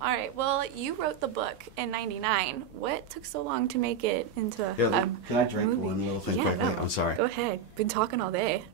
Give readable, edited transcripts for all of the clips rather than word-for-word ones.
All right. Well, you wrote the book in '99. What took so long to make it into a Can I drink movie? one little thing Yeah, quickly? no. I'm sorry. Go ahead. Been talking all day.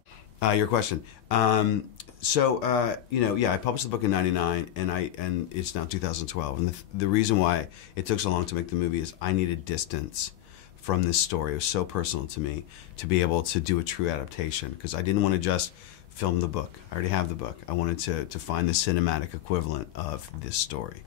Your question. Yeah, I published the book in '99, and it's now 2012. And the reason why it took so long to make the movie is I needed distance from this story. It was so personal to me to be able to do a true adaptation, because I didn't want to just film the book. I already have the book. I wanted to find the cinematic equivalent of this story,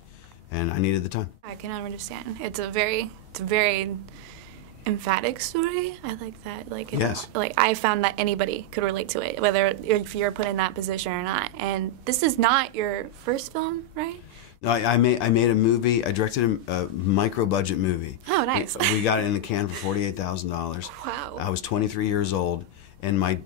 and I needed the time. I can understand. It's a very emphatic story. I like that. Like, yes. Like, I found that anybody could relate to it, whether if you're put in that position or not. And this is not your first film, right? No, I made a movie. I directed a micro-budget movie. Oh, nice. We got it in the can for $48,000. Wow. I was 23 years old, and my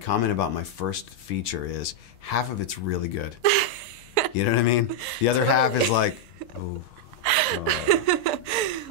comment about my first feature is half of it's really good. You know what I mean? The other half is like,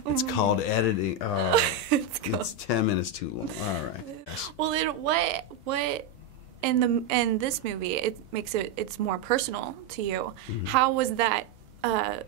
it's called editing. Oh, it's 10 minutes too long. All right. Yes. Well, then what in this movie it's more personal to you. Mm-hmm. How was that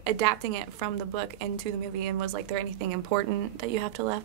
adapting it from the book into the movie, and was there anything important that you had to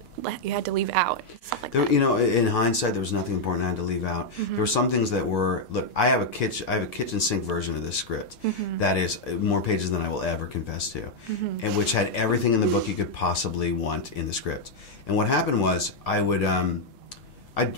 leave out? Stuff like that. You know, in hindsight, there was nothing important I had to leave out. Mm-hmm. There were some things that were, look, I have a kitchen sink version of this script that is more pages than I will ever confess to, and which had everything in the book you could possibly want in the script. And what happened was I'd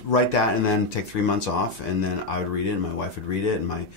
write that and then take 3 months off, and then I would read it, and my wife would read it, and my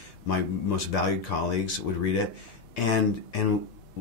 most valued colleagues would read it, and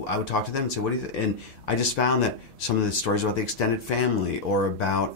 I would talk to them and say, what do you think? And I just found that some of the stories about the extended family or about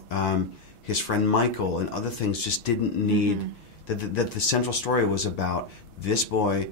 his friend Michael and other things just didn't need, that the central story was about this boy,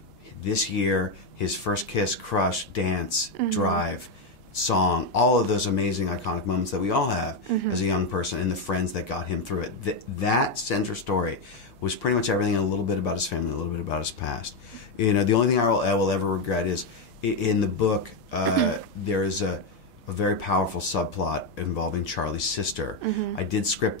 this year, his first kiss, crush, dance, drive, song, all of those amazing iconic moments that we all have as a young person, and the friends that got him through it. That central story was pretty much everything, and a little bit about his family, a little bit about his past. You know, the only thing I will ever regret is in the book there is a very powerful subplot involving Charlie's sister. I did script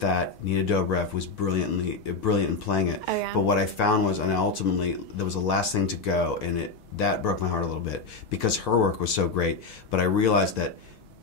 that. Nina Dobrev was brilliant in playing it. Oh, yeah. But what I found was, and ultimately, that was the last thing to go, and that broke my heart a little bit, because her work was so great. But I realized that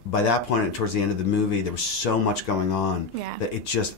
by that point, towards the end of the movie, there was so much going on that it just,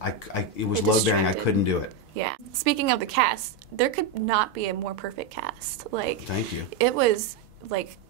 it was load-bearing. I couldn't do it. Yeah. Speaking of the cast, there could not be a more perfect cast. Thank you. It was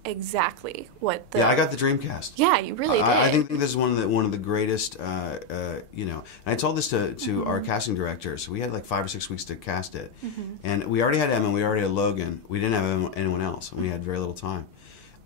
exactly what the... Yeah, I got the dream cast. Yeah, you really did. I think this is one of the greatest, you know, and I told this to our casting directors. We had 5 or 6 weeks to cast it. And we already had Emma, we already had Logan. We didn't have anyone else, and we had very little time.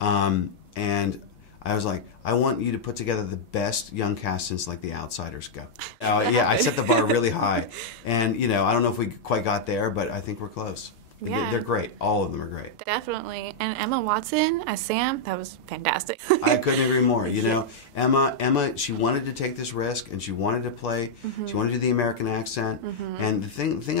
And I was like, I want you to put together the best young cast since The Outsiders go. Yeah, I set the bar really high. And, you know, I don't know if we quite got there, but I think we're close. Yeah. They're great. All of them are great. Definitely. And Emma Watson as Sam, that was fantastic. I couldn't agree more. You know, Emma, she wanted to take this risk, and she wanted to play. She wanted to do the American accent. And the thing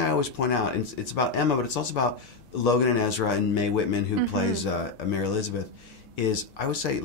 I always point out, and it's about Emma, but it's also about Logan and Ezra and Mae Whitman, who plays Mary Elizabeth, is I would say,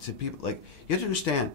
to people, you have to understand,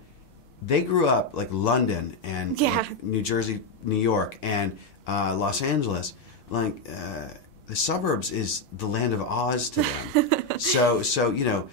they grew up London and New Jersey, New York, and Los Angeles. The suburbs is the land of Oz to them. so you know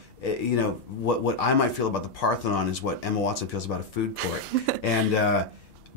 what I might feel about the Parthenon is what Emma Watson feels about a food court. And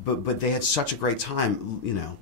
but they had such a great time, you know,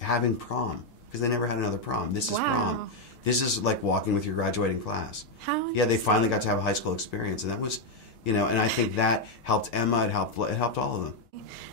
having prom, because they never had another prom. This is prom. This is like walking with your graduating class. How? Yeah, they finally got to have a high school experience, and that was, you know, and I think that helped Emma. It helped all of them.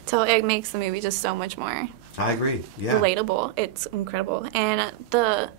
So it makes the movie just so much more. I agree. Yeah. Relatable. It's incredible. And not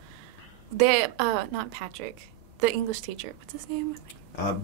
Patrick, the English teacher. What's his name?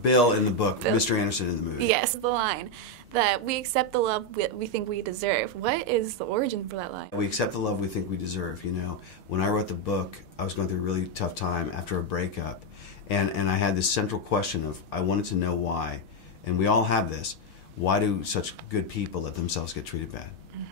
Bill in the book, Bill. Mr. Anderson in the movie. Yes, the line that we accept the love we think we deserve. What is the origin for that line? We accept the love we think we deserve. You know, when I wrote the book, I was going through a really tough time after a breakup, and I had this central question of, I wanted to know why, and we all have this. Why do such good people let themselves get treated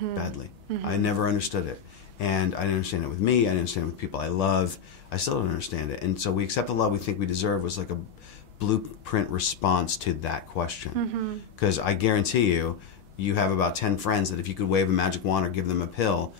badly? I never understood it. And I didn't understand it with me. I didn't understand it with people I love. I still don't understand it. And so we accept the love we think we deserve was like a blueprint response to that question. Because I guarantee you, you have about 10 friends that if you could wave a magic wand or give them a pill,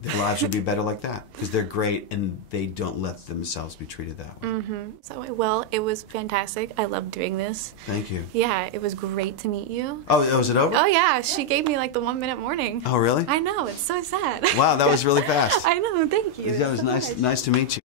their lives would be better like that, because they're great and they don't let themselves be treated that way. So, well, it was fantastic. I loved doing this. Thank you. Yeah, it was great to meet you. Oh, was it over? Oh, yeah. She gave me like the 1 minute warning. Oh, really? I know. It's so sad. Wow, that was really fast. I know. Thank you. That was nice to meet you.